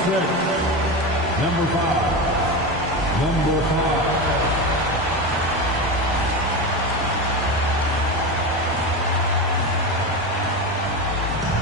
6, number 5. Number 5.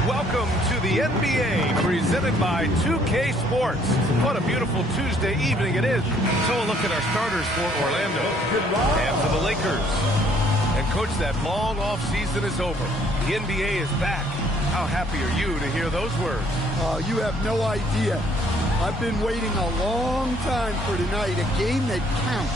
Welcome to the NBA, presented by 2K Sports. What a beautiful Tuesday evening it is. So a look at our starters for Orlando and for the Lakers. And coach, that long off season is over. The NBA is back. How happy are you to hear those words? You have no idea. I've been waiting a long time for tonight, a game that counts.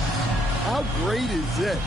How great is this?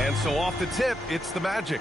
And so off the tip, it's the Magic.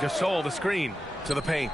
Gasol the screen to the paint.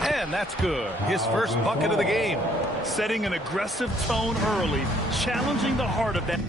And that's good. His first bucket of the game. Setting an aggressive tone early, challenging the heart of that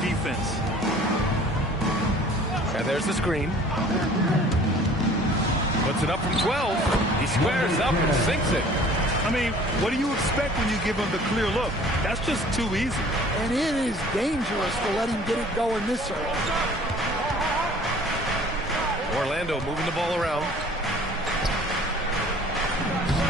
defense. And there's the screen. Puts it up from 12. He squares up and sinks it. I mean, what do you expect when you give him the clear look? That's just too easy. And it is dangerous to let him get it going this early. Orlando moving the ball around.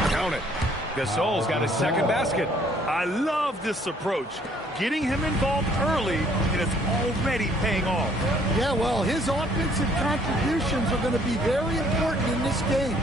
Count it. Gasol's got his second basket. I love this approach. Getting him involved early, and it's already paying off. Yeah, well, his offensive contributions are going to be very important in this game.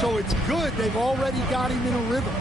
So it's good they've already got him in a rhythm.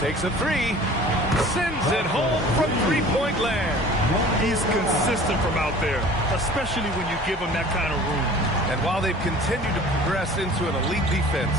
Takes a three. Sends it home from three-point land. He's consistent from out there, especially when you give him that kind of room. And while they've continued to progress into an elite defense,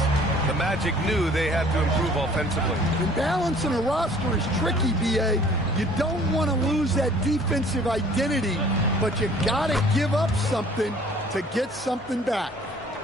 the Magic knew they had to improve offensively. And balancing a roster is tricky, B.A. You don't want to lose that defensive identity, but you got to give up something to get something back.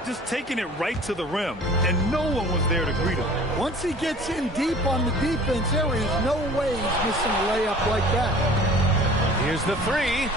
Just taking it right to the rim, and no one was there to greet him. Once he gets in deep on the defense, there is no way he's missing a layup like that. Here's the three,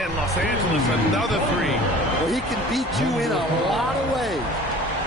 and Los Angeles another three. Well, he can beat you in a lot of ways.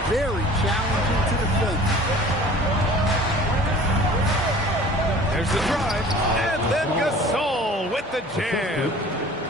Very challenging to defend. There's the drive, and then Gasol with the jam.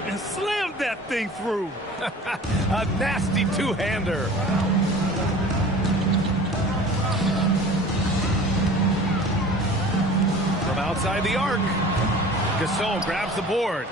And slammed that thing through. A nasty two-hander. From outside the arc, Gasol grabs the board.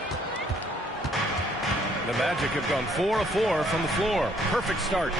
The Magic have gone 4 of 4 from the floor. Perfect start.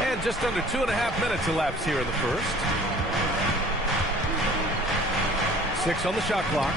And just under 2.5 minutes elapsed here in the first. 6 on the shot clock.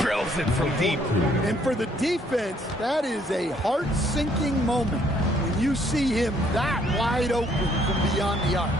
Drills it from deep. And for the defense, that is a heart-sinking moment when you see him that wide open from beyond the arc.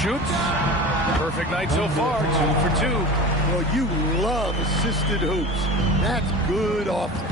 Shoots. Perfect night so far. 2 for 2. Well, you love assisted hoops. That's good offense.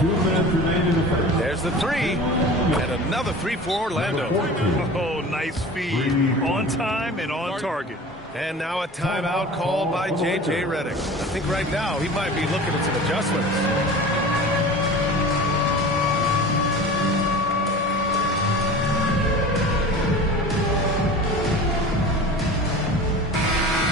2 minutes remain in the first. There's the three. And another three for Orlando. Oh, nice feed. On time and on target. And now a timeout called by J.J. Redick. I think right now he might be looking at some adjustments.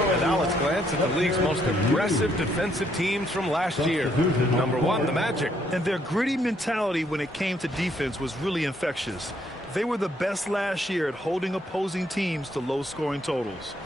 And now let's glance at the league's most aggressive defensive teams from last year. Number 1, the Magic. And their gritty mentality when it came to defense was really infectious. They were the best last year at holding opposing teams to low-scoring totals.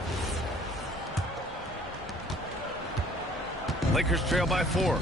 Lakers trail by 4.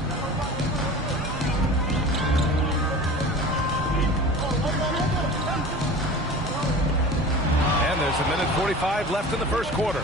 And there's a minute 45 left in the first quarter.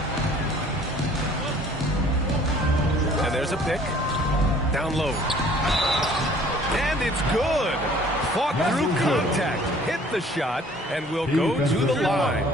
And there's a pick. Down low. And it's good. Fought through contact. Hit the shot and will go to the line.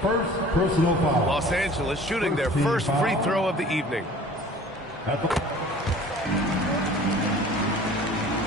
First personal foul. Los Angeles shooting their first free throw of the evening.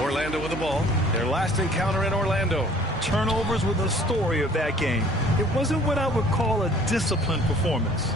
Orlando with the ball. Their last encounter in Orlando. Turnovers were the story of that game. It wasn't what I would call a disciplined performance.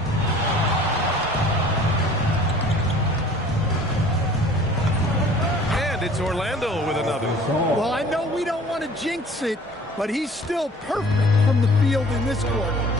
it's Orlando with another. Well, I know we don't want to jinx it, but he's still perfect from the field in this quarter.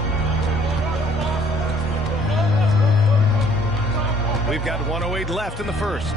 We've got 1:08 left in the first.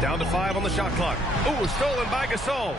Down to 5 on the shot clock. Ooh, stolen by Gasol.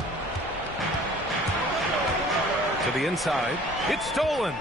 To the inside. It's stolen.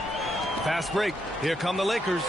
Fast break. Here come the Lakers.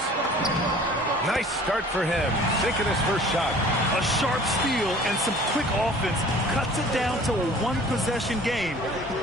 Nice start for him. Sinking his first shot. A sharp steal and some quick offense cuts it down to a one-possession game.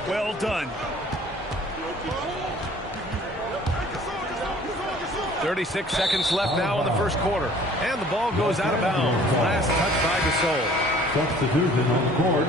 Well done. 36 seconds left now in the first quarter. And the ball goes out of bounds. Last touch by Gasol. Substitution on the court.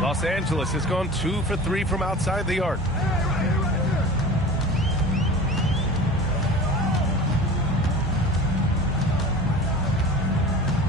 Los Angeles has gone 2 for 3 from outside the arc.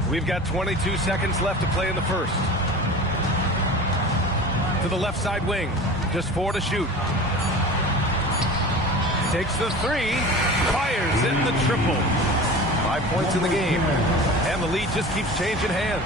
We've got 22 seconds left to play in the first. To the left side wing. Just 4 to shoot. Takes the 3. Fires in the triple. 5 points in the game. And the lead just keeps changing hands.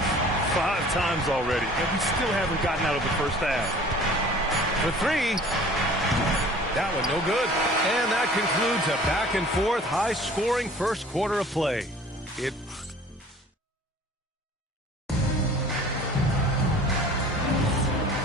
5 times already, and we still haven't gotten out of the first half. For 3. That one no good. And that concludes a back-and-forth, high-scoring first quarter of play.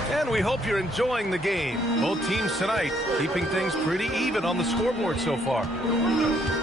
And we hope you're enjoying the game. Both teams tonight keeping things pretty even on the scoreboard so far.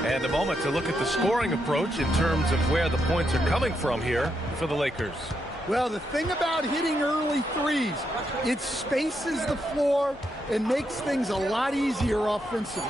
And a moment to look at the scoring approach in terms of where the points are coming from here for the Lakers. Well, the thing about hitting early threes, it spaces the floor and makes things a lot easier offensively.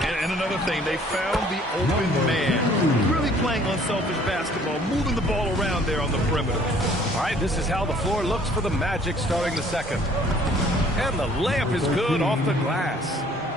And another thing, they found the open man. Really playing unselfish basketball, moving the ball around there on the perimeter. All right, this is how the floor looks for the Magic starting the second. And the layup is good off the glass.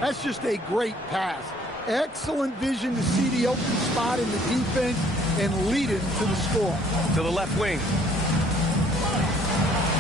That's just a great pass. Excellent vision to see the open spot in the defense and lead it to the score. To the left wing.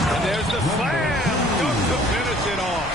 And there's the slam. Good to finish it off.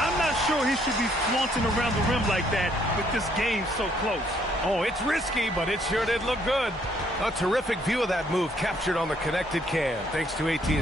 I'm not sure he should be flaunting around the rim like that with this game so close. Oh, it's risky, but it sure did look good. A terrific view of that move captured on the connected cam, thanks to AT&T.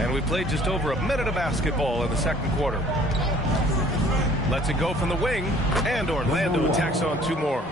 And we played just over a minute of basketball in the second quarter. Lets it go from the wing, and Orlando tacks on 2 more.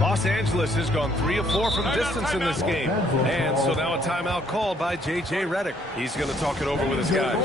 Los Angeles has gone 3 of 4 from distance in this game. And so now a timeout called by J.J. Redick. He's going to talk it over with his guys.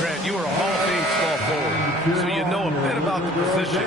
Grant, you are a Hall of Fame small forward, so you know a bit about the position.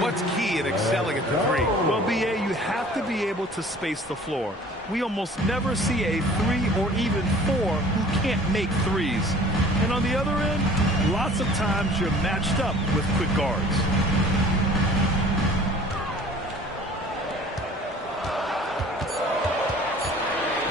What's key in excelling at the 3? Well, B.A., you have to be able to space the floor. We almost never see a 3 or even 4 who can't make threes. And on the other end, lots of times you're matched up with quick guards.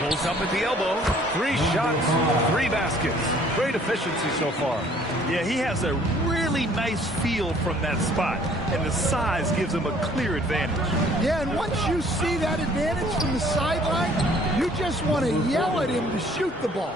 Pulls up at the elbow. 3 shots, 3 baskets. Great efficiency so far. Yeah, he has a really nice feel from that spot, and the size gives him a clear advantage. Yeah, and once you see that advantage from the sideline, you just want to yell at him to shoot the ball.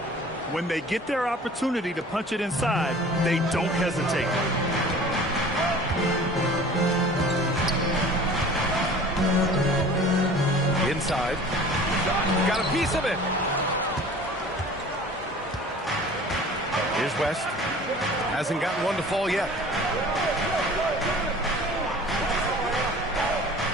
When they get their opportunity to punch it inside, they don't hesitate. Inside. Got a piece of it. Here's West. Hasn't gotten one to fall yet.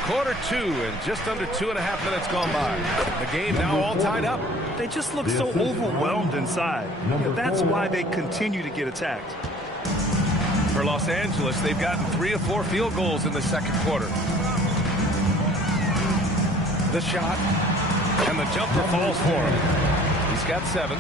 Quarter 2 and just under 2.5 minutes gone by. The game now all tied up. They just look so overwhelmed inside. That's why they continue to get attacked. For Los Angeles, they've gotten 3 of 4 field goals in the second quarter. The shot. And the jumper falls for him. He's got 7.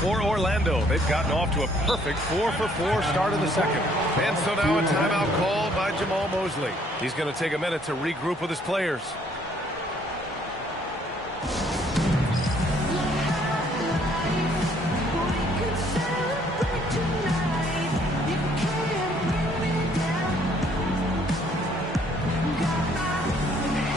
For Orlando, they've gotten off to a perfect 4 for 4 start in the second. And so now a timeout called by Jamal Mosley. He's going to take a minute to regroup with his players.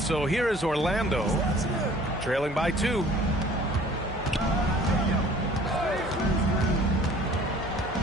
And so here is Orlando, trailing by 2.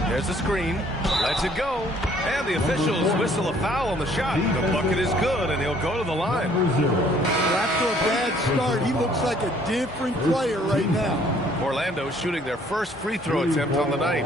There's the screen, lets it go, and the officials whistle a foul on the shot. The bucket is good, and he'll go to the line. After a bad start, he looks like a different player right now. Orlando shooting their first free throw attempt on the night.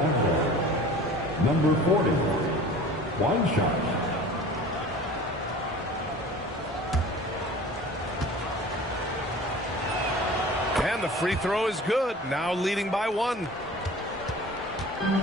Number 40, one shot. And the free throw is good, now leading by 1.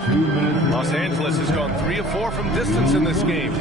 2 minutes. Los Angeles has gone 3 of 4 from distance in this game.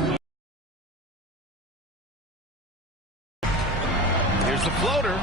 Here's the floater.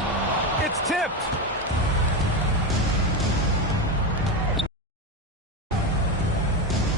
It's tipped.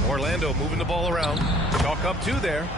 Orlando moving the ball around. Chalk up 2 there.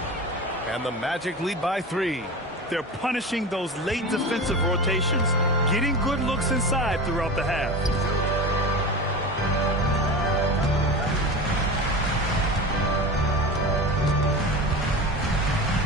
And the Magic lead by 3. They're punishing those late defensive rotations, getting good looks inside throughout the half.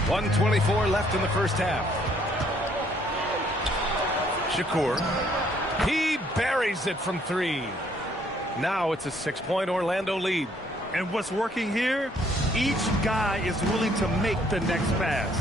.124 left in the first half. Shakur. He buries it from 3. Now it's a 6-point Orlando lead. And what's working here? Each guy is willing to make the next pass.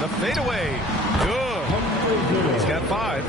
The fadeaway. Good. He's got 5.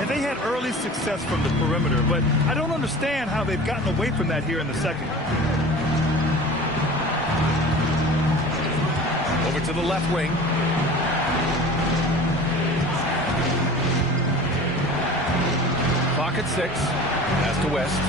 And they had early success from the perimeter, but I don't understand how they've gotten away from that here in the second. Over to the left wing. Clock at 6. Pass to West.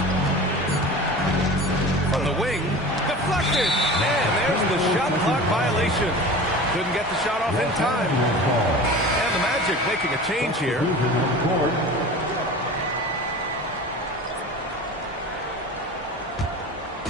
From the wing. Deflected. And there's the shot clock violation. Couldn't get the shot off in time. And the Magic making a change here.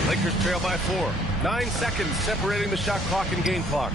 Lakers trail by 4. 9 seconds separating the shot clock and game clock.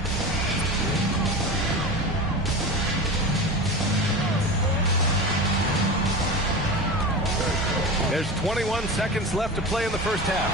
There's 21 seconds left to play in the first half.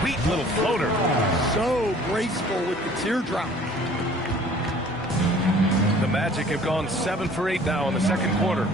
Sweet little floater. So graceful with the teardrop. The Magic have gone 7 for 8 now in the second quarter.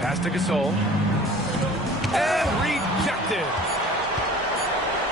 Pass to Gasol. And rejected.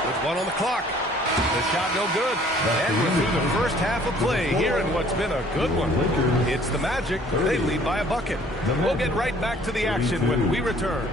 With 1 on the clock. The shot no good. And we're through the first half of play here in what's been a good one. It's the Magic. They lead by a bucket. We'll get right back to the action when we return.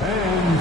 And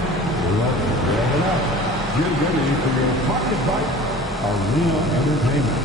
let's wrap it up. Get ready for your Pocket Bite Arena Entertainment.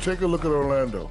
Take a look at Orlando.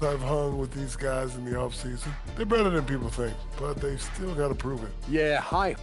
I've hung with these guys in the offseason. They're better than people think, but they've still got to prove it. Yeah, hi.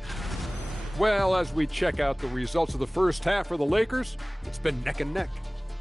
Well, as we check out the results of the first half for the Lakers, it's been neck and neck.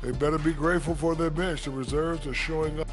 They better be grateful for their bench. The reserves are showing up.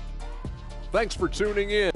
Thanks for tuning in.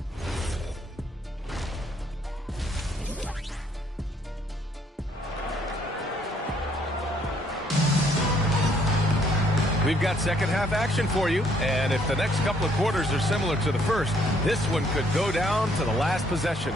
We've got second half action for you, and if the next couple of quarters are similar to the first, this one could go down to the last possession.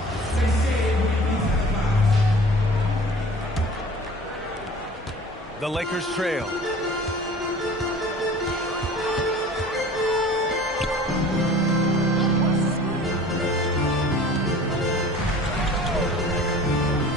The Lakers trail.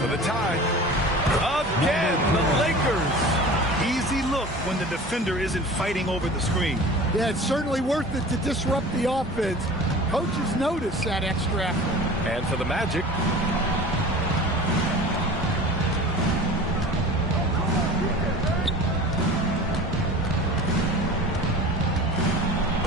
For the tie. Again, the Lakers. Easy look when the defender isn't fighting over the screen. Yeah, it's certainly worth it to disrupt the offense. Coaches notice that extra effort. And for the Magic.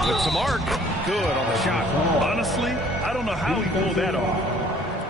With some arc. Good on the shot. Honestly, I don't know how he pulled that off.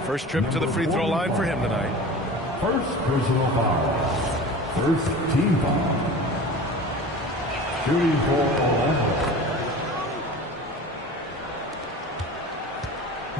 First trip to the free throw line for him tonight. First personal foul. First team foul. Shooting for Orlando.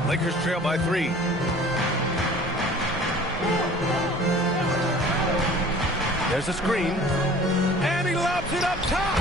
Lakers trail by 3. There's a screen. And he lobs it up top.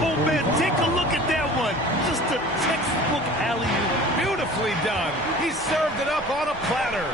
Oh, man, take a look at that one. Just a textbook alley-oop. Beautifully done. He served it up on a platter.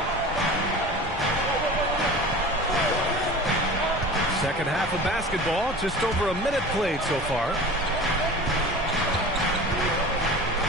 Second half of basketball, just over a minute played so far.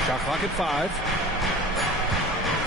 Shot clock at 5.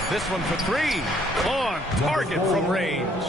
This one for 3. On target from range.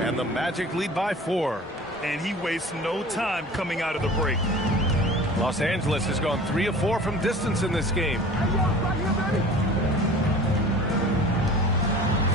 And the Magic lead by 4. And he wastes no time coming out of the break. Los Angeles has gone 3 of 4 from distance in this game.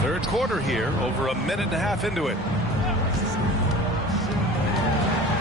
Third quarter here, over a minute and a half into it.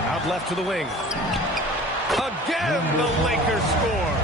Out left to the wing. Again, the Lakers score.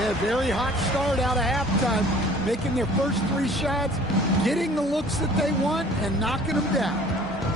Yeah, very hot start out of halftime. Making their first 3 shots, getting the looks that they want, and knocking them down.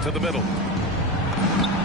To the middle.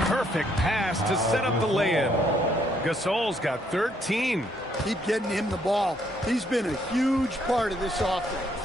Perfect pass to set up the lay-in. Gasol's got 13. Keep getting him the ball. He's been a huge part of this offense.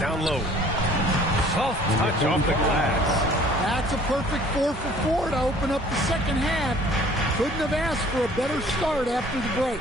Down low. Soft touch off the glass. That's a perfect 4 for 4 to open up the second half. Couldn't have asked for a better start after the break.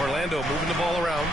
Orlando moving the ball around.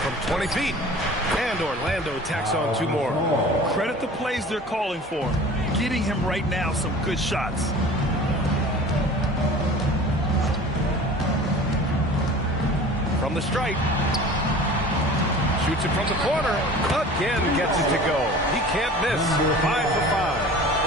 From 20 feet. And Orlando tacks on 2 more. Credit the plays they're calling for. Getting him right now some good shots. From the stripe. Shoots it from the corner. Again gets it to go. He can't miss. 5 for 5.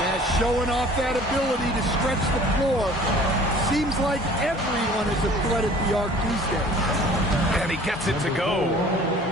Yeah, showing off that ability to stretch the floor. Seems like everyone is a threat at the arc these days. And he gets it to go.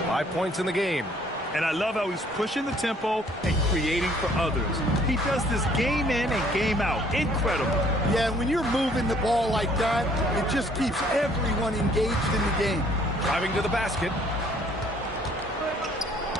5 points in the game. And I love how he's pushing the tempo and creating for others. He does this game in and game out. Incredible. Yeah, when you're moving the ball like that, it just keeps everyone engaged in the game. Driving to the basket.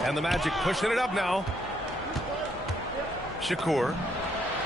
And the Magic pushing it up now. Shakur.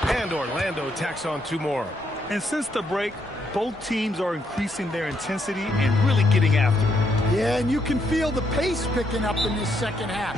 And Orlando tacks on 2 more. And since the break, both teams are increasing their intensity and really getting after it. Yeah, and you can feel the pace picking up in this second half.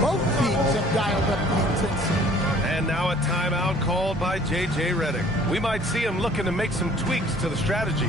Both teams have dialed up the intensity. And now a timeout called by J.J. Redick. We might see him looking to make some tweaks to the strategy.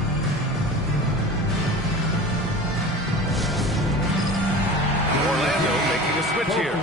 Orlando making a switch here.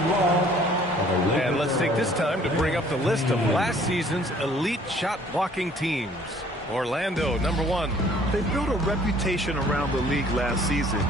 And let's take this time to bring up the list of last season's elite shot blocking teams. Orlando, number 1. They built a reputation around the league last season.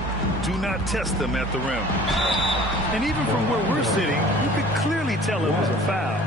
Do not test them at the rim. And even from where we're sitting, you could clearly tell it was a foul.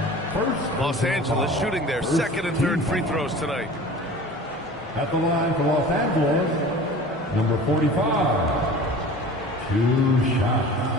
Los Angeles shooting their second and third free throws tonight. At the line for Los Angeles, number 45. 2 shots.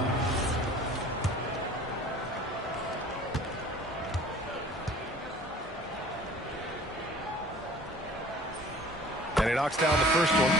And he knocks down the first one.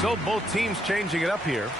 So both teams changing it up here.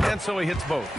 And so he hits both.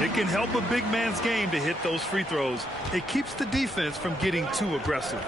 It can help a big man's game to hit those free throws. It keeps the defense from getting too aggressive.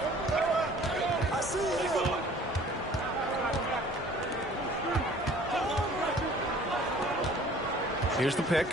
Here's the pick.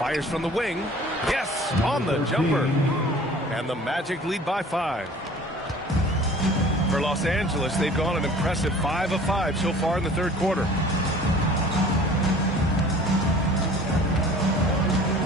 Fires from the wing. Yes, on the jumper. And the Magic lead by 5. For Los Angeles, they've gone an impressive 5 of 5 so far in the third quarter.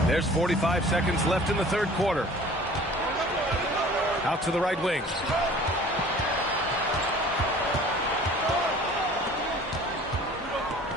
There's 45 seconds left in the third quarter. Out to the right wing.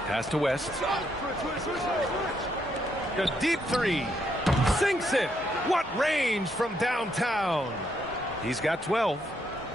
Pass to West. A deep 3. Sinks it. What range from downtown. He's got 12.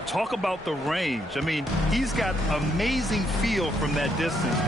Talk about the range. I mean, he's got amazing feel from that distance.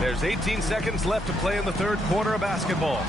There's 18 seconds left to play in the third quarter of basketball.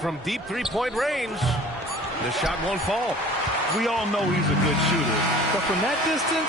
from deep three-point range. The shot won't fall. We all know he's a good shooter, but from that distance,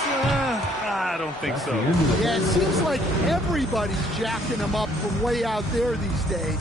I don't think so. Yeah, it seems like everybody's jacking him up from way out there these days.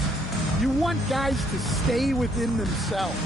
You want guys to stay within themselves.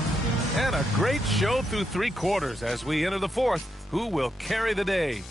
And a great show through 3 quarters as we enter the 4th. Who will carry the day?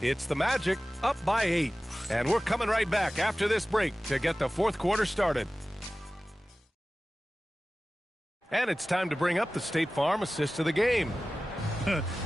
It's the Magic up by 8. And we're coming right back after this break to get the 4th quarter started. And it's time to bring up the State Farm assist of the game.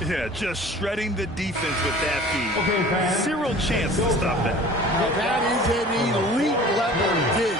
Yeah, just shredding the defense with that feed. Zero chance to stop that. Now that is an elite level dig.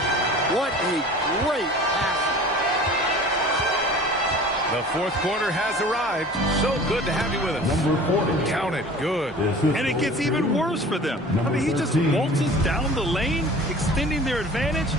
What a great pass. The 4th quarter has arrived. So good to have you with us. Number 40. Count it. Good. And it gets even worse for them. I mean, he just waltzes down the lane, extending their advantage.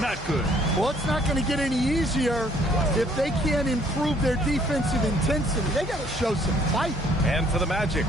Not good. Well, it's not going to get any easier if they can't improve their defensive intensity. They got to show some fight. And for the Magic.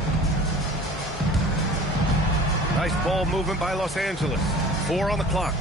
Nice ball movement by Los Angeles. 4 on the clock.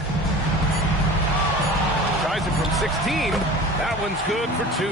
Tries it from 16. That one's good for 2.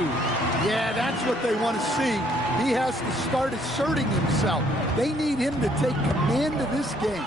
Yeah, that's what they want to see. He has to start asserting himself. They need him to take command of this game.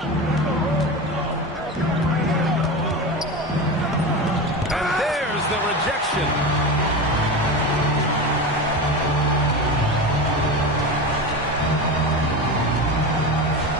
And there's the rejection.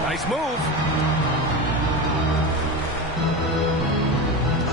Nice move.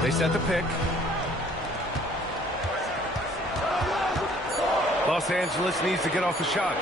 They set the pick. Los Angeles needs to get off a shot.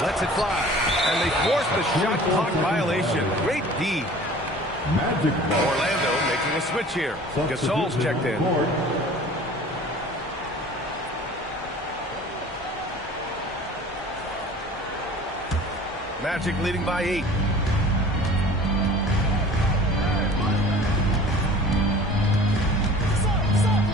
Lets it fly. And they force the shot clock violation. Great D. Magic ball. Orlando making a switch here. Gasol's checked in. Magic leading by 8.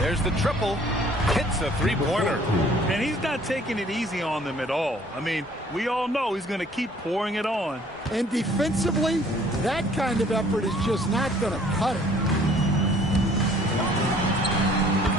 There's the triple. Hits a 3-pointer. And he's not taking it easy on them at all. I mean, we all know he's going to keep pouring it on. And defensively, that kind of effort is just not going to cut it.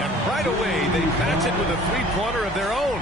And right away, they match it with a 3-pointer of their own.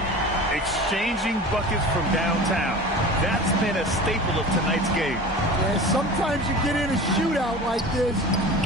Exchanging buckets from downtown. That's been a staple of tonight's game. And sometimes you get in a shootout like this,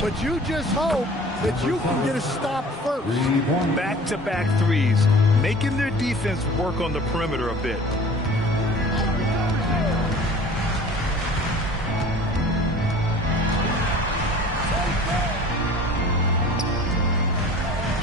but you just hope that you can get a stop first. Back-to-back threes, making their defense work on the perimeter a bit.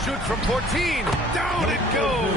Shoot from 14. Down it goes.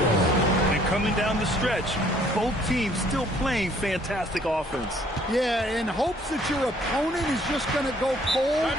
And coming down the stretch, both teams still playing fantastic offense. Yeah, in hopes that your opponent is just going to go cold.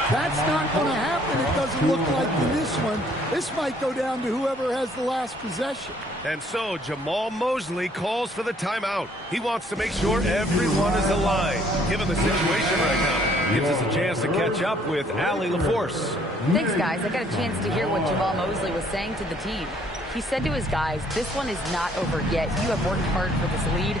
That's not going to happen. It doesn't look like in this one. This might go down to whoever has the last possession. And so Jamal Mosley calls for the timeout. He wants to make sure everyone is aligned. Given the situation right now, gives us a chance to catch up with Allie LaForce. Thanks, guys. I got a chance to hear what Jamal Mosley was saying to the team. He said to his guys, this one is not over yet. You have worked hard for this lead,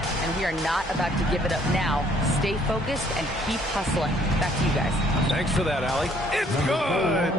and we are not about to give it up now. Stay focused and keep hustling. Back to you guys. Thanks for that, Allie. It's good.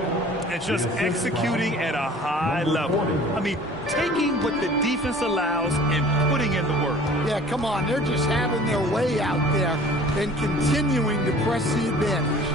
And just executing at a high level. I mean, taking what the defense allows and putting in the work. Yeah, come on. They're just having their way out there and continuing to press the advantage.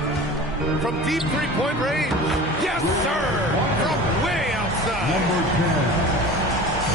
From deep 3-point range. Yes, sir. From way outside. Number 10.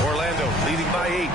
Orlando leading by 8.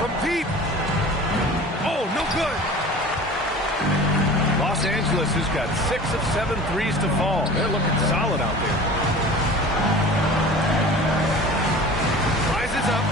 From deep. Oh, no good. Los Angeles has got 6 of 7 threes to fall. They're looking solid out there. Rises up.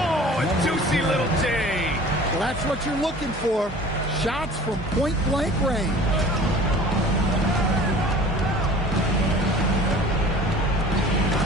Oh, a juicy little J. Well, that's what you're looking for. Shots from point-blank range.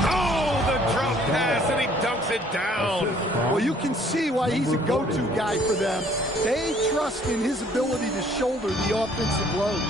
Oh, the drop pass, and he dunks it down. Well, you can see why he's a go-to guy for them. They trust in his ability to shoulder the offensive load.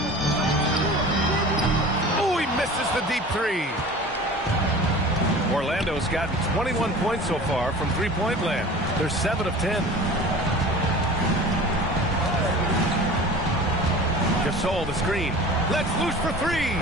Oh, he misses the deep 3. Orlando's got 21 points so far from three-point land. They're 7 of 10. Gasol, the screen. Let's loose for three.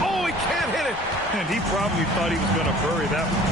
Oh, he can't hit it. And he probably thought he was going to bury that one.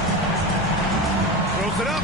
Throws it up.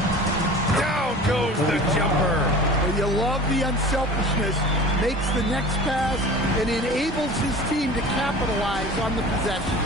Down goes the jumper. Well, you love the unselfishness. Makes the next pass and enables his team to capitalize on the possession.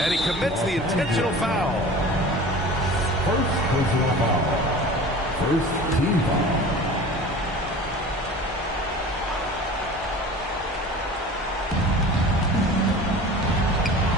And he commits the intentional foul. First personal foul. First team foul.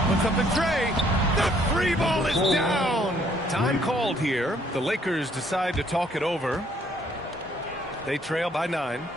Puts up the tray. The free ball is down. Time called here. The Lakers decide to talk it over. They trail by 9.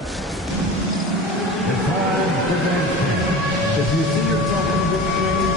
It's time for game 10. If you see yourself in this game,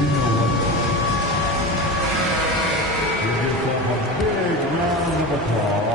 you know what to do. Give yourself a big round of applause.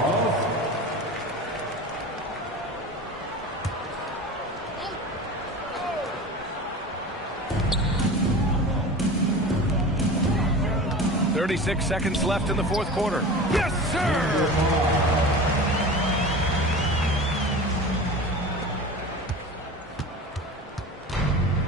.36 seconds left in the fourth quarter. Yes, sir!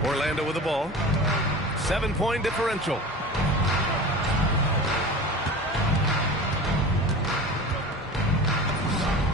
Orlando with the ball. 7-point differential.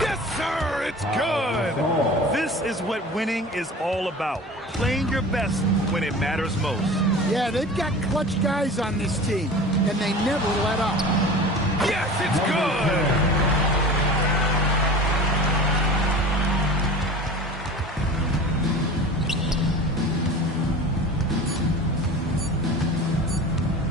Yes, sir! It's good! This is what winning is all about. Playing your best when it matters most. Yeah, they've got clutch guys on this team, and they never let up. Yes, it's good!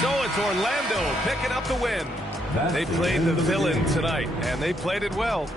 So it's Orlando picking up the win. They played the villain tonight, and they played it well.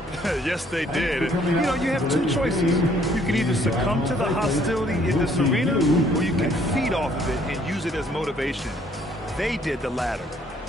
Yes, they did. You have two choices. You can either succumb to the hostility in this arena, or you can feed off of it and use it as motivation. They did the latter.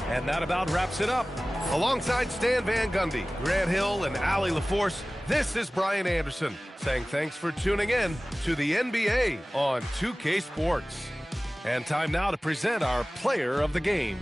And that about wraps it up. Alongside Stan Van Gundy, Grant Hill, and Allie LaForce, this is Brian Anderson saying thanks for tuning in to the NBA on 2K Sports. And time now to present our player of the game.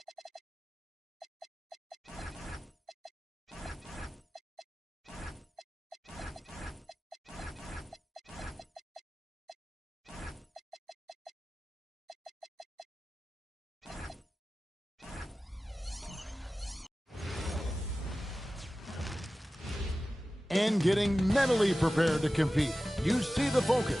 and getting mentally prepared to compete. You see the focus.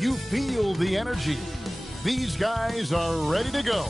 You feel the energy. These guys are ready to go.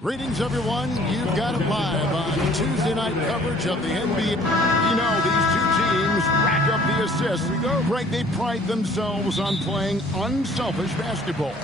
Greetings, everyone. You've got it live on Tuesday night coverage of the NBA. You know, these two teams rack up the assists. Greg, they pride themselves on playing unselfish basketball.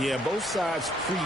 Yeah, both sides preach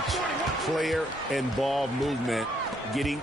player and ball movement, getting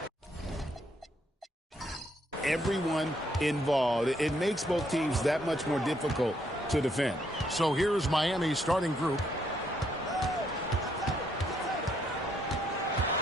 everyone involved. It makes both teams that much more difficult to defend. So here's Miami's starting group.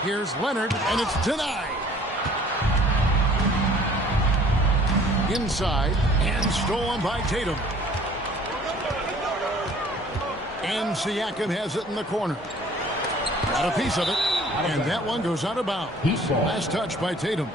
Here's Leonard, and it's denied. Inside, and stolen by Tatum. And Siakam has it in the corner. Got a piece of it, and that one goes out of bounds. Last touch by Tatum.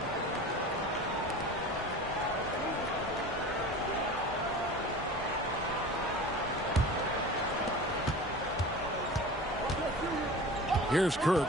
Here's Kirk.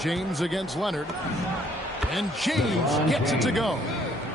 James against Leonard. And James gets it to go.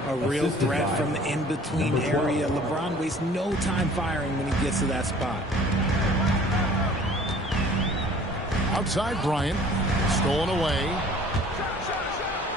A real threat from the in-between area. LeBron wastes no time firing when he gets to that spot. Outside Bryant. Stolen away.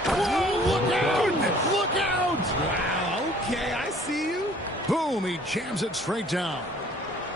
Oh, look out! Look out! Wow, okay, I see you. Boom, he jams it straight down.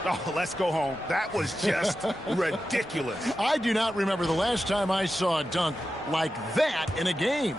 Oh, let's go home. That was just ridiculous. I do not remember the last time I saw a dunk like that in a game.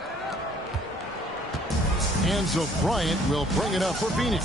And so Bryant will bring it up for Phoenix.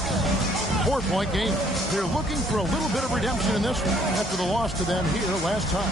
4-point game. They're looking for a little bit of redemption in this one after the loss to them here last time.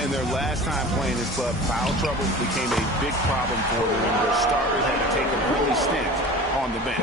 And their last time playing this club, foul trouble became a big problem for them when their starters had to take an early stint on the bench.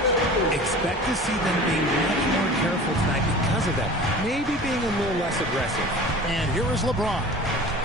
Expect to see them being much more careful tonight because of that. Maybe being a little less aggressive. And here is LeBron.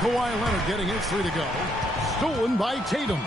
Kawhi Leonard getting his three to go. Stolen by Tatum.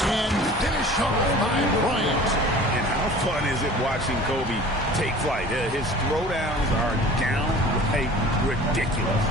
And finish off by Bryant. And how fun is it watching Kobe take flight? His throwdowns are downright ridiculous.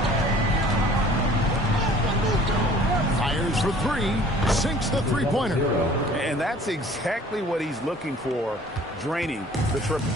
Fires for three, sinks the three-pointer. And that's exactly what he's looking for, draining the triple.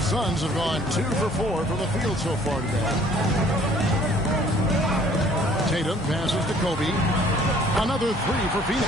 Suns have gone 2 for 4 from the field so far today. Tatum passes to Kobe. Another three for Phoenix.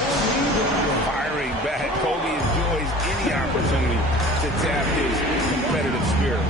Firing back, Kobe enjoys any opportunity to tap his competitive spirit.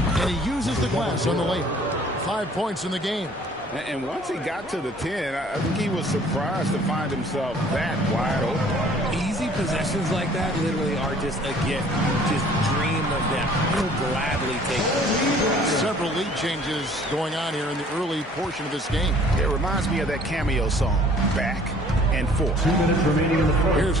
And he uses the glass on the layup. 5 points in the game. And once he got to the 10, I think he was surprised to find himself that wide open. Easy possessions like that literally are just a gift. You just dream of them. You'll gladly take them. Several lead changes going on here in the early portion of this game. It reminds me of that cameo song, Back and Forth. 2 minutes remaining in the first. Here's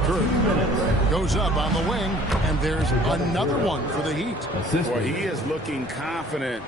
Kirk. Goes up on the wing, and there's another one for the Heat. Boy, he is looking confident.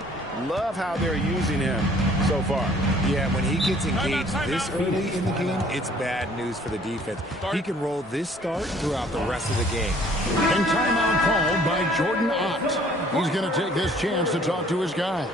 Love how they're using him so far. Yeah, when he gets engaged this early in the game, it's bad news for the defense. He can roll this start throughout the rest of the game. And timeout called by Jordan Ott. He's going to take this chance to talk to his guys.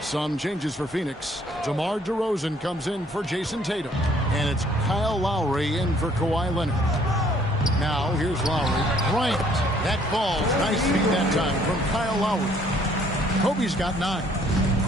Some changes for Phoenix. DeMar DeRozan comes in for Jason Tatum. And it's Kyle Lowry in for Kawhi Leonard. Now, here's Lowry. Bryant. That falls. Nice feed that time from Kyle Lowry. Kobe's got 9.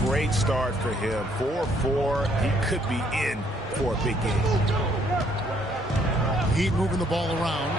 Great start for him. 4-4. He could be in for a big game. Heat moving the ball around.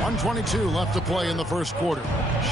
1:22 left to play in the first quarter.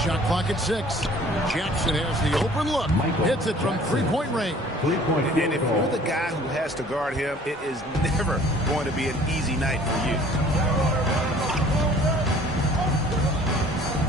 Shot clock at 6. Jackson has the open look. Hits it from three-point range. And if you're the guy who has to guard him, it is never going to be an easy night for you.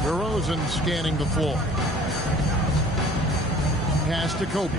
DeRozan scanning the floor. Pass to Kobe.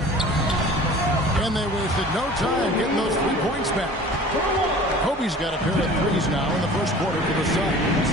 And they wasted no time getting those 3 points back. Kobe's got a pair of threes now in the first quarter for the Suns.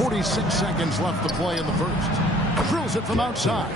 46 seconds left to play in the first. Drills it from outside.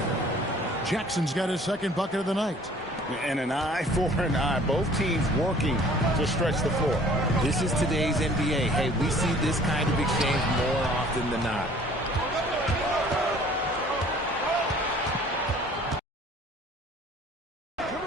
Jackson's got his second bucket of the night. And an eye for an eye. Both teams working to stretch the floor. This is today's NBA. Hey, we see this kind of exchange more often than not.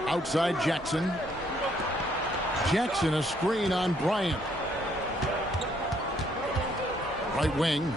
Outside Jackson. Jackson, a screen on Bryant. Right wing.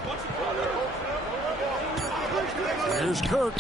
Here's Kirk.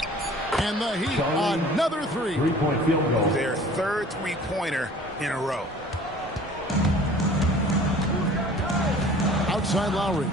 And the Heat, another three. Three-point field goal. Their third three-pointer in a row. Outside Lowry.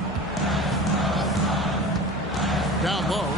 Down low.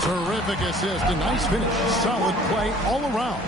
Terrific assist. A nice finish. Solid play all around.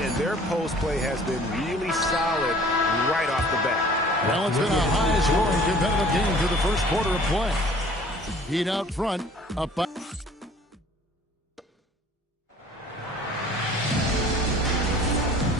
And their post play has been really solid right off the bat. Well, it's been a high-scoring competitive game through the first quarter of play. Heat out front. Up by...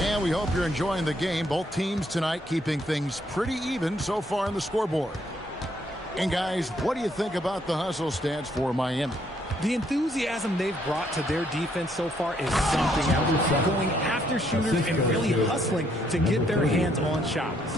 And we hope you're enjoying the game. Both teams tonight keeping things pretty even so far on the scoreboard. And guys, what do you think about the hustle stance for Miami? The enthusiasm they've brought to their defense so far is something else. Going after shooters and really hustling to get their hands on shots.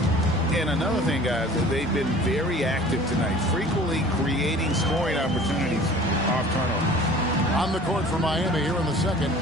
And another thing, guys, they've been very active tonight, frequently creating scoring opportunities off turnover. On the court for Miami here in the second.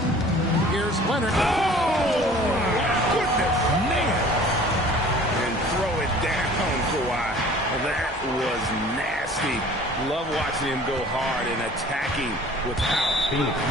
Here's Leonard. Oh, my goodness, man. And throw it down, Kawhi. That was nasty. Love watching him go hard and attacking with power.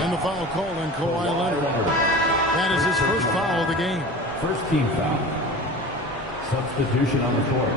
And the foul call on Kawhi Leonard. That is his first foul of the game. First team foul. Substitution on the court.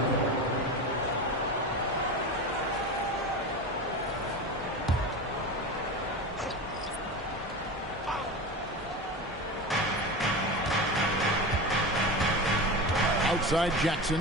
Outside Jackson.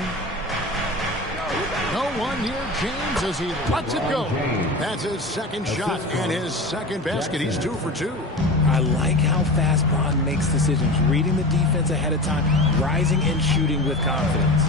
No one near James as he lets it go. That's his second shot and his second basket. He's 2 for 2. I like how fast Bron makes decisions, reading the defense ahead of time, rising and shooting with confidence.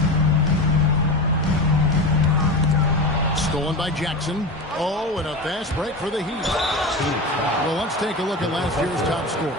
Stolen by Jackson. Oh, and a fast break for the Heat. Well, let's take a look at last year's top scorer.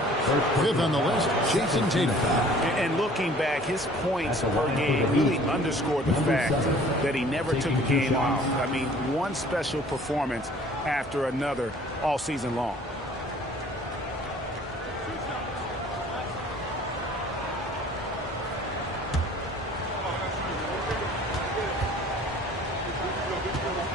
5th on the list, Jason Tatum. And looking back, his points per game really underscored the fact that he never took a game off. I mean, one special performance after another all season long.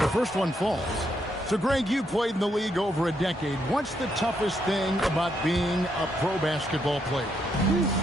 The first one falls. So, Greg, you played in the league over a decade. What's the toughest thing about being a pro basketball player?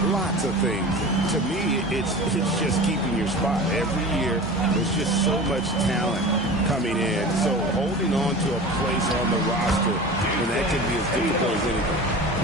Lots of things. To me, it's just keeping your spot. Every year, there's just so much talent coming in. So holding on to a place on the roster, and that can be as difficult as anything.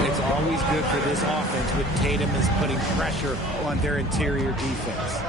It's always good for this offense with Tatum is putting pressure on their interior defense.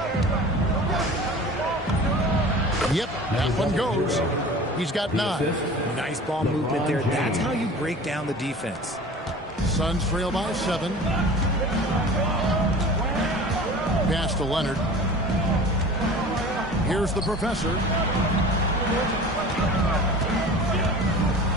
Yep, that one goes. He's got 9. Nice ball movement there. That's how you break down the defense. Suns trail by 7. Pass to Leonard. Here's the professor.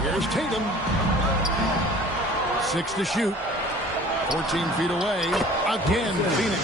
Here's Tatum. 6 to shoot. 14 feet away. Again, Phoenix.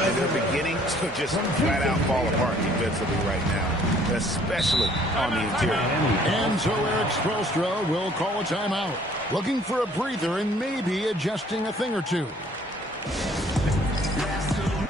And they're beginning to just flat out fall apart defensively right now, especially on the interior. And so Eric Spoelstra will call a timeout. Looking for a breather and maybe adjusting a thing or two.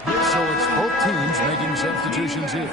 So it's both teams making substitutions here.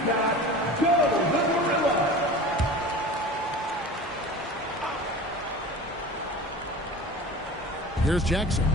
Here's Jackson.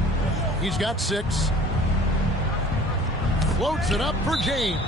He's got 6. Floats it up for James.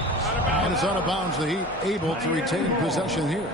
And it's out of bounds. The Heat able to retain possession here.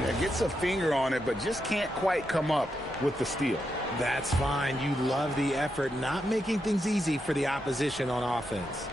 Yeah, gets a finger on it, but just can't quite come up with the steal. That's fine. You love the effort, not making things easy for the opposition on offense.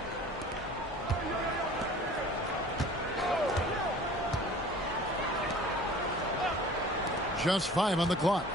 Just 5 on the clock.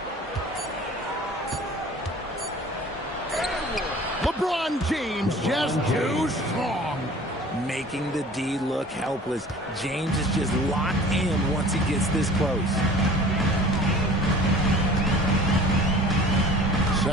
LeBron James just too strong. Making the D look helpless. James is just locked in once he gets this close.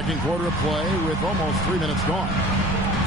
Second quarter of play with almost 3 minutes gone.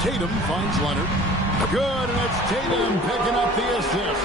Tatum finds Leonard. Good, and it's Tatum picking up the assist.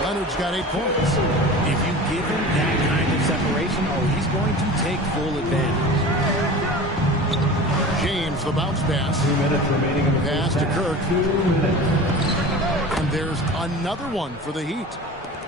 Leonard's got 8 points. If you give him that kind of separation, he's going to take full advantage. James, the bounce pass. 2 minutes remaining in the Pass to Kirk. 2 minutes. And there's another one for the Heat.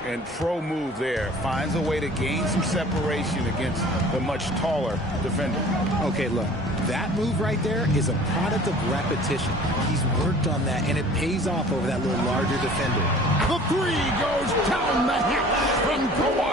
And pro move there. Finds a way to gain some separation against the much taller defender. Okay, look. That move right there is a product of repetition. He's worked on that, and it pays off over that little larger defender. The three goes down the hatch from Kawhi.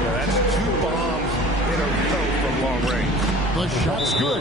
Yeah, that's 2 bombs in a row from long range. The shot's good.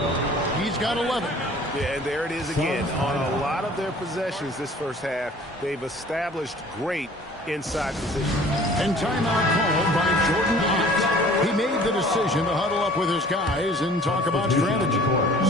He's got 11. Yeah, and there it is again. On a lot of their possessions this first half, they've established great inside position. And timeout called by Jordan Ott. He made the decision to huddle up with his guys and talk about strategy.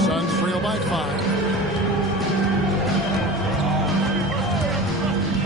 Suns trail by 5.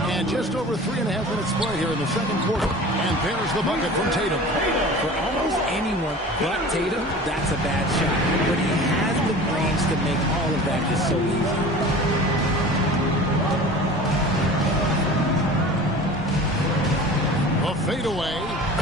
And just over 3.5 minutes play here in the second quarter. And there's the bucket from Tatum. For almost anyone but Tatum, that's a bad shot. But he has the brains to make all of that just so easy. Fade away,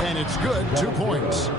and it's good. 2 points.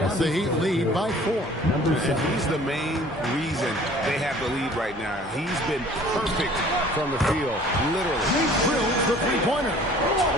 As the Heat lead by 4. And he's the main reason they have the lead right now. He's been perfect from the field, literally. He drills the three-pointer.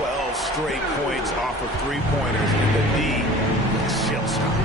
12 straight points off of three-pointers, and the D shell shock.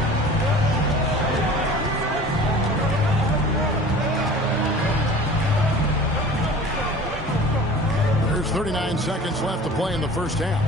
There's 39 seconds left to play in the first half.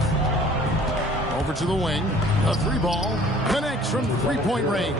Over to the wing. A 3-ball connects from three-point range.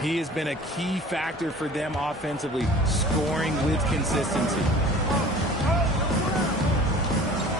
He has been a key factor for them offensively, scoring with consistency.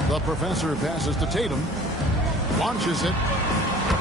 The professor passes to Tatum. Launches it.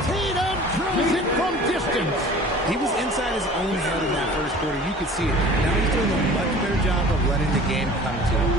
Tatum drills it from distance. He was inside his own head in that first quarter. You could see it. Now he's doing a much better job of letting the game come to him.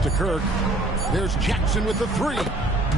To Kirk. There's Jackson with the 3.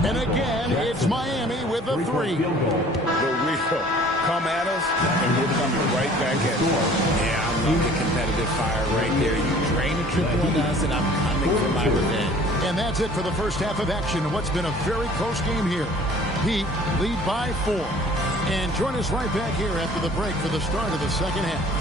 And again, it's Miami with the 3. The wheel come at us, and we're coming right back at you. Yeah, I'm looking competitive fire right there. You drain a triple on us, and I'm coming for my revenge. And that's it for the first half of action. What's been a very close game here. Heat lead by 4. And join us right back here after the break for the start of the second half.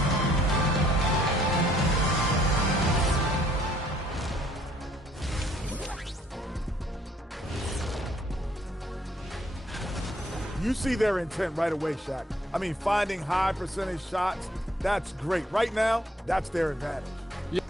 You see their intent right away, Shaq. I mean, finding high percentage shots, that's great. Right now, that's their advantage. Yeah.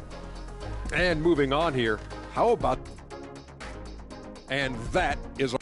And moving on here, how about... And that is...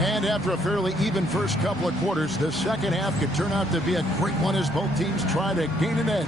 And after a fairly even first couple of quarters, the second half could turn out to be a great one as both teams try to gain an edge.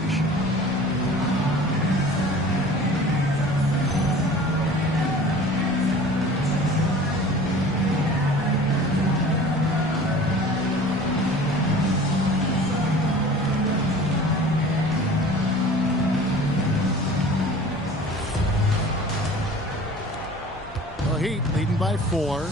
Heat leading by 4.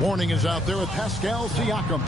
Warning is out there with Pascal Siakam.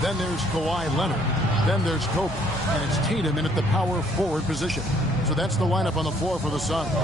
Then there's Kawhi Leonard. Then there's Kobe. And it's Tatum in at the power forward position. So that's the lineup on the floor for the Suns.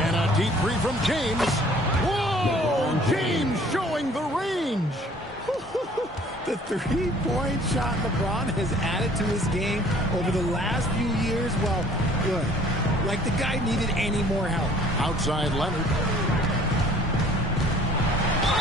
And a deep 3 from James. Whoa! James showing the range. The 3-point shot LeBron has added to his game over the last few years. Well, good. Like the guy needed any more help. Outside Leonard.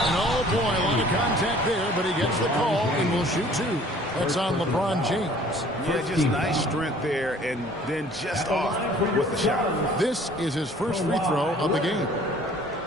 And oh boy, a lot of contact there, but he gets the call and will shoot 2. That's on LeBron James. Yeah, just nice strength there, and then just off with the shot. This is his first free throw of the game.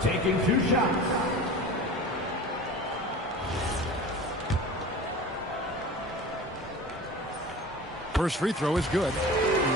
Taking 2 shots. First free throw is good.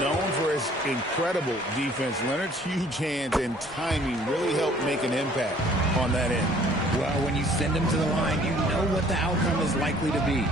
Known for his incredible defense, Leonard's huge hands and timing really helped make an impact on that end. Well, when you send him to the line, you know what the outcome is likely to be.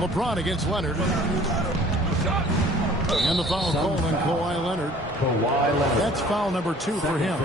LeBron against Leonard. And the foul called on Kawhi Leonard. That's foul number 2 for him.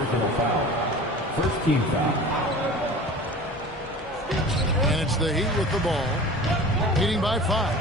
First team foul. And it's the Heat with the ball. Leading by 5.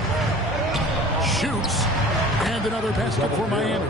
Shoots. And another basket for Miami.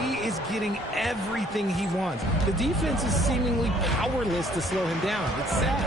He is getting everything he wants. The defense is seemingly powerless to slow him down. It's sad.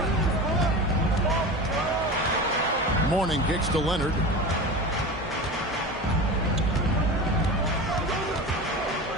Mourning kicks to Leonard.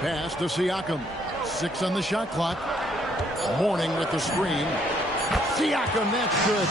Pass to Siakam. 6 on the shot clock. Mourning with the screen. Siakam, that's good.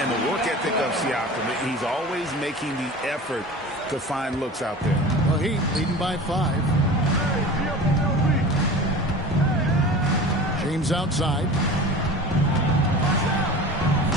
And the work ethic of Siakam, he's always making the effort to find looks out there. The Heat leading by 5. James outside.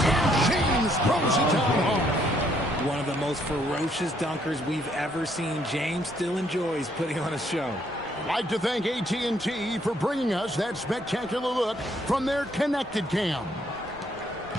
And James throws it down home. One of the most ferocious dunkers we've ever seen. James still enjoys putting on a show. I'd like to thank AT&T for bringing us that spectacular look from their connected cam.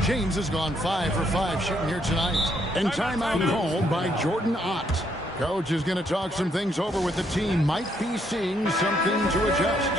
James has gone 5 for 5 shooting here tonight. And timeout called by Jordan Ott. Coach is going to talk some things over with the team. Might be seeing something to adjust.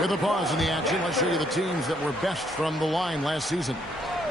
With a pause in the action, let's show you the teams that were best from the line last season.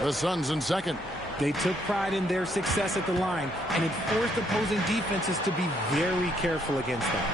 The Suns in second. They took pride in their success at the line, and it forced opposing defenses to be very careful against them.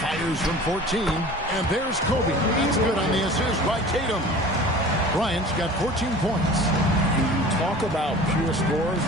Fires from 14, and there's Kobe. He's good on the assist by Tatum. Bryant's got 14 points. When you talk about pure scores,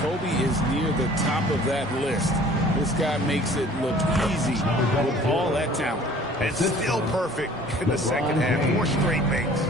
Kobe is near the top of that list. This guy makes it look easy with all that talent. And still perfect in the second half. 4 straight makes.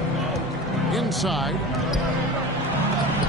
Inside.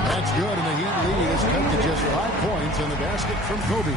That's good, and the Heat lead is cut to just 5 points in the basket from Kobe.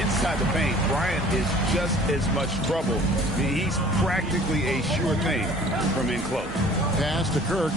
Inside the paint, Bryant is just as much trouble. He's practically a sure thing from in close. Pass to Kirk.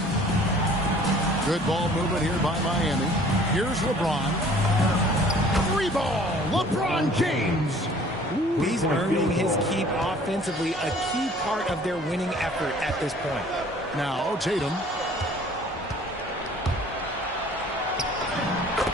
Good ball movement here by Miami. Here's LeBron. 3 ball, LeBron James. He's earning his keep offensively, a key part of their winning effort at this point. Now Tatum.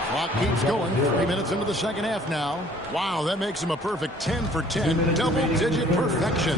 Clock keeps going. 3 minutes into the second half now. Wow, that makes him a perfect 10 for 10. Double-digit perfection.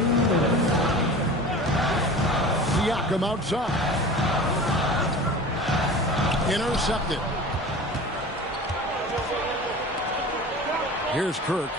Siakam outside. Intercepted. Here's Kirk.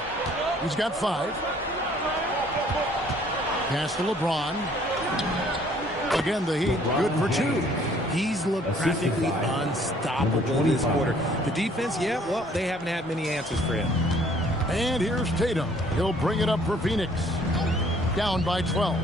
He's got 5. Pass to LeBron. Again, the Heat good for 2. He's looked practically unstoppable this quarter. The defense, yeah, well, they haven't had many answers for him. And here's Tatum. He'll bring it up for Phoenix. Down by 12.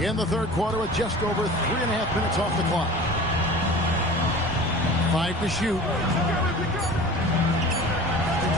In the third quarter with just over 3.5 minutes off the clock. 5 to shoot.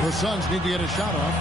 The Suns need to get a shot off.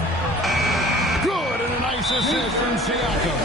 Good, and a nice assist from Siakam.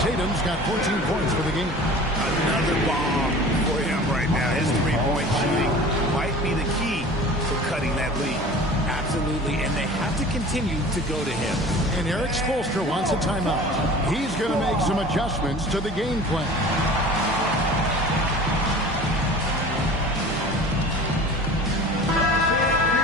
Tatum's got 14 points for the game. Another bomb for him right now. His 3-point shooting might be the key to cutting that lead. Absolutely, and they have to continue to go to him. And Eric Spoelstra wants a timeout. He's going to make some adjustments to the game plan.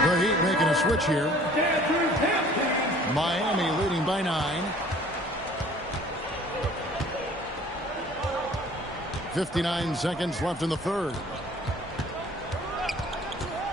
The Heat making a switch here. Miami leading by 9. 59 seconds left in the third.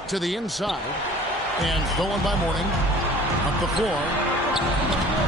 To the inside. And stolen by Mourning. Up the floor.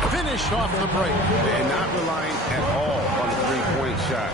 Finished off the break. They're not relying at all on the three-point shot.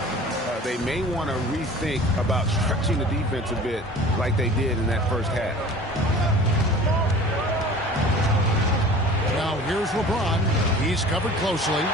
They may want to rethink about stretching the defense a bit like they did in that first half. Now here's LeBron. He's covered closely.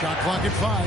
Shot clock at 5.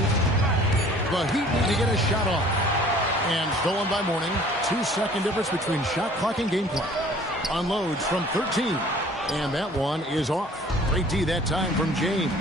The Heat need to get a shot off. And stolen by Mourning. 2-second difference between shot clock and game clock. Unloads from 13. And that one is off. Great D that time from James.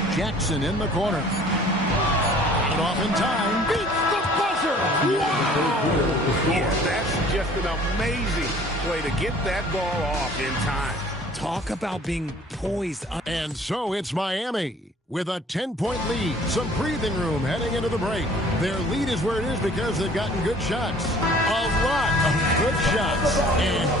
Jackson in the corner. Got it off in time. Beats the buzzer. Wow! Yeah, that's just an amazing way to get that ball off in time. Talk about being poised. And so it's Miami with a 10-point lead. Some breathing room heading into the break. Their lead is where it is because they've gotten good shots. A lot of good shots. And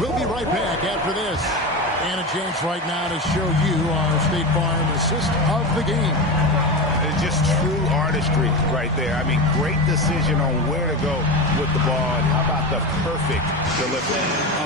we'll be right back after this. And a chance right now to show you our State Farm assist of the game. It's just true artistry right there. I mean, great decision on where to go with the ball. And how about the perfect delivery?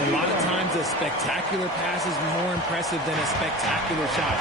A lot of times a spectacular pass is more impressive than a spectacular shot.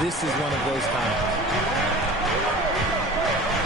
This is one of those times.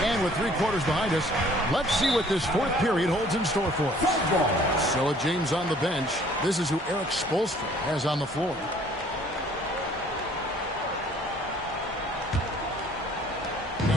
And with 3 quarters behind us, let's see what this 4th period holds in store for us. So with James on the bench, this is who Eric Spoelstra has on the floor.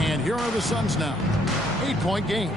And here are the Suns now. 8-point game.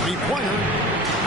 Three-pointer.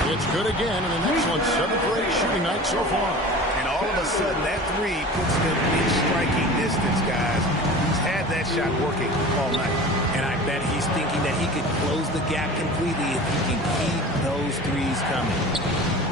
It's good again, and an excellent 7 for 8 shooting night so far. And all of a sudden, that 3 puts them in striking distance, guys. He's had that shot working all night. And I bet he's thinking that he could close the gap completely if he can keep those 3s coming.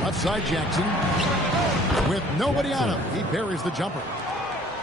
Left side Jackson. With nobody on him, he buries the jumper.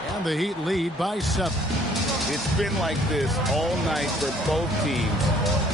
And the Heat lead by 7. It's been like this all night for both teams.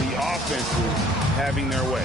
The offenses having their way.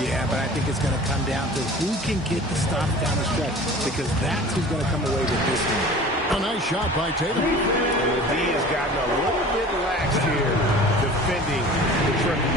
Yeah, but I think it's going to come down to who can get the stop down the stretch, because that's who's going to come away with this one. A nice shot by Tatum. And the D has gotten a little bit lax here defending the triple.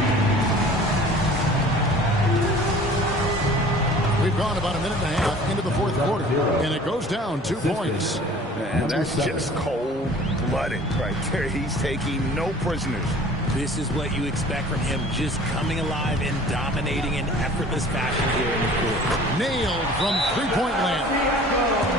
We've gone about a minute and a half into the 4th quarter, and it goes down 2 points. Man, that's just cold-blooded right there. He's taking no prisoners. This is what you expect from him, just coming alive and dominating in effortless fashion here in the court. Nailed from 3-point land.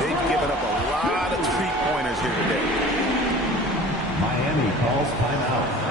They've given up a lot of 3-pointers here today. Miami calls timeout.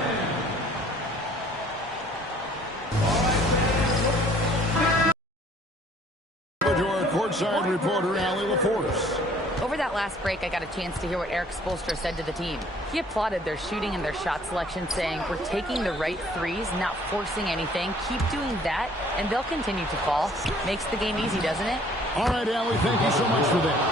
Courtside reporter Allie LaForce. Over that last break, I got a chance to hear what Eric Spoelstra said to the team. He applauded their shooting and their shot selection, saying, "We're taking the right 3s, not forcing anything. Keep doing that, and they'll continue to fall." Makes the game easy, doesn't it? All right, Allie, thank you so much for that.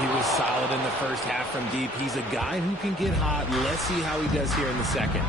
He was solid in the first half from deep. He's a guy who can get hot. Let's see how he does here in the second.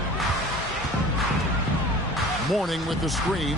Mourning with the screen.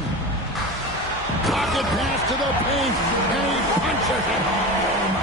Pocket pass to the paint, and he punches it home.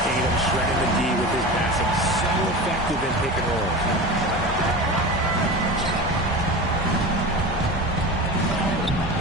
Tatum shredding the D with his passing. So effective in pick and roll.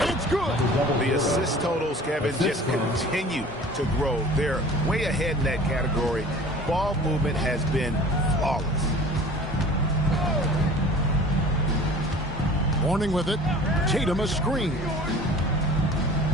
It's good. The assist totals, Kevin, just continue to grow. They're way ahead in that category. Ball movement has been flawless. Mourning with it. Tatum a screen.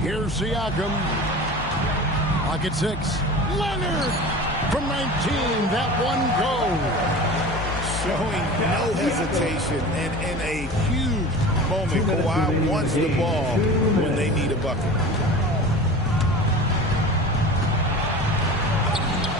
Here's Siakam. Pocket 6. Leonard from 19. That one goes. Showing no hesitation and in a huge moment. Kawhi wants the ball when they need a bucket.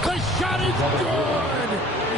The shot is good.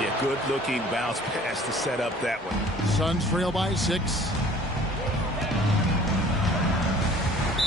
Yeah, good-looking bounce pass to set up that one. Suns trail by 6.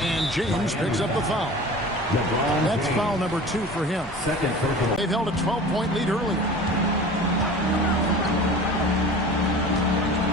And James picks up the foul. That's foul number 2 for him. They've held a 12-point lead earlier.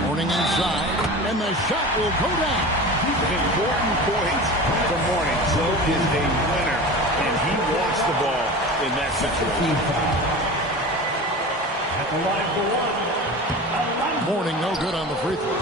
Mourning inside, and the shot will go down. Important points for Mourning. So is a winner, and he wants the ball in that situation. At the line for 1. Mourning no good on the free throw.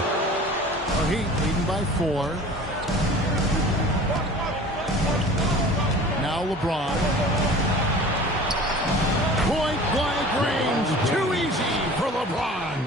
The Heat leading by 4. Now LeBron. Point-blank range. Too easy for LeBron.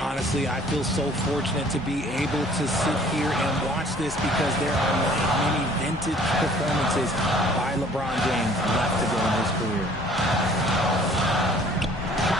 Honestly, I feel so fortunate to be able to sit here and watch this, because there are not many vintage performances by LeBron James left to go in his career.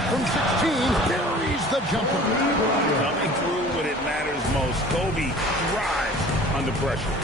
From 16, buries the jumper. Coming through when it matters most. Kobe thrives under pressure.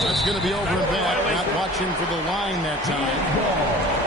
That's going to be over and back. Not watching for the line that time.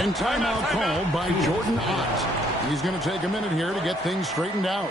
And timeout called by Jordan Ott. He's going to take a minute here to get things straightened out.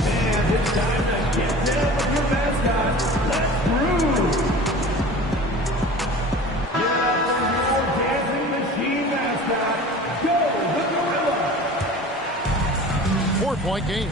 And it's time to get down with your mascot. Let's groove. Give it up for your dancing machine mascot. Go, the Gorilla. 4-point game.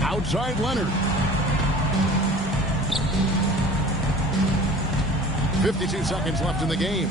Outside Leonard. 52 seconds left in the game.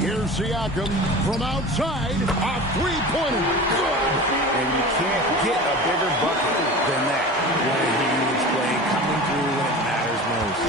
Here's Siakam from outside. A three-pointer. Good. And you can't get a bigger bucket than that. What a huge play coming through when it matters most.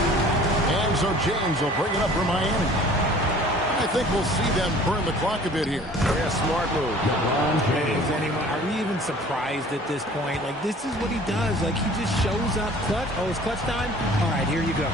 And so James will bring it up for Miami. I think we'll see them burn the clock a bit here. Yeah, smart move. Are we even surprised at this point? Like, this is what he does. Like, he just shows up clutch. Oh, it's clutch time? All right, here you go.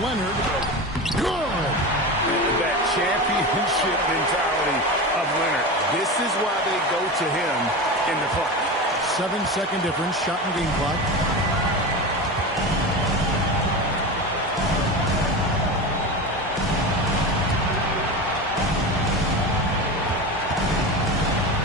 Leonard. Good. That championship mentality of Leonard. This is why they go to him in the clutch. 7-second difference, shot and game clock.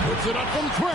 Puts it up from 12.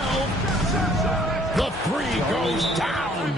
The three goes down.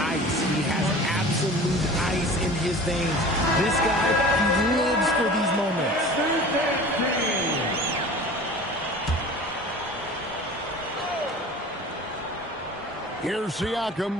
Ice. He has absolute ice in his veins. This guy, he lives for these moments. Here's Siakam.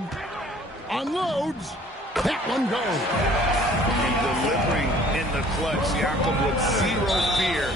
Unloads. That one goes. And delivering in the clutch, Siakam with zero fear,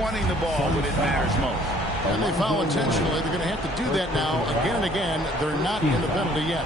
wanting the ball when it matters most. And they foul intentionally. They're going to have to do that now again and again. They're not in the penalty yet.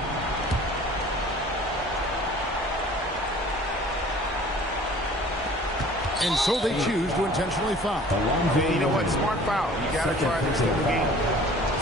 And so they choose to intentionally foul. And you know what? Smart foul. You got to try to extend the game.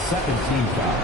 Second team foul.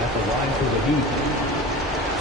At the line for the Heat.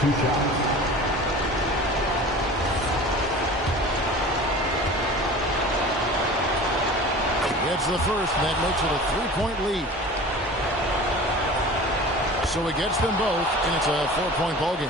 2 shots. It's the first, and that makes it a 3-point lead. So he gets them both, and it's a 4-point ball game.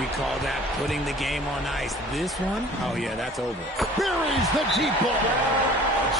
We call that putting the game on ice. This one, oh yeah, that's over. Buries the deep ball.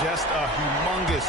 Just a humongous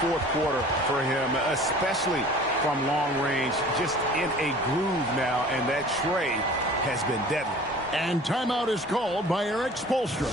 fourth quarter for him, especially from long range. Just in a groove now, and that tray has been deadly. And timeout is called by Eric Spoelstra.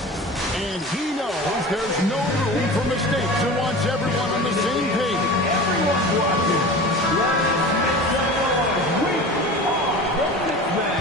And he knows there's no room for mistakes and wants everyone on the same page. Everyone's watching. Let's make some noise. We are the Sixth Man.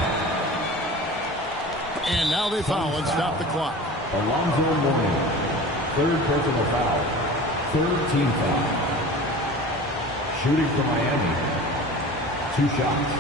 And now they foul and stop the clock. Alonzo Mourning. 3rd personal foul. 3rd team foul. Shooting for Miami. 2 shots.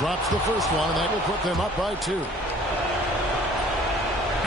Drops the first one, and that will put them up by 2.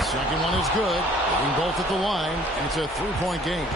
Second one is good. Getting both at the line, and it's a 3-point game.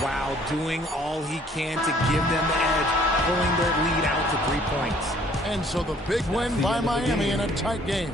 Wow, doing all he can to give them the edge, pulling their lead out to 3 points. And so the big win by Miami in a tight game.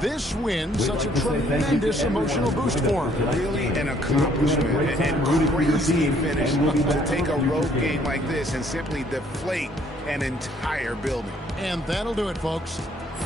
This win, such a tremendous emotional boost for him. Really an accomplishment and crazy finish to take a road game like this and simply deflate an entire building. And that'll do it, folks.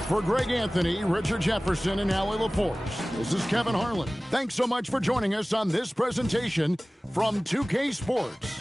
For Greg Anthony, Richard Jefferson, and Howie LaForce, this is Kevin Harlan. Thanks so much for joining us on this presentation from 2K Sports.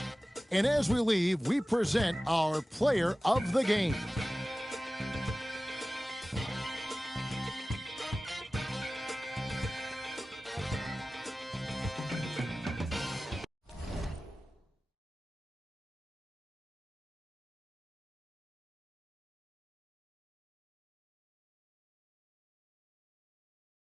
And as we leave, we present our player of the game.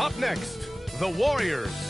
Up next, the Warriors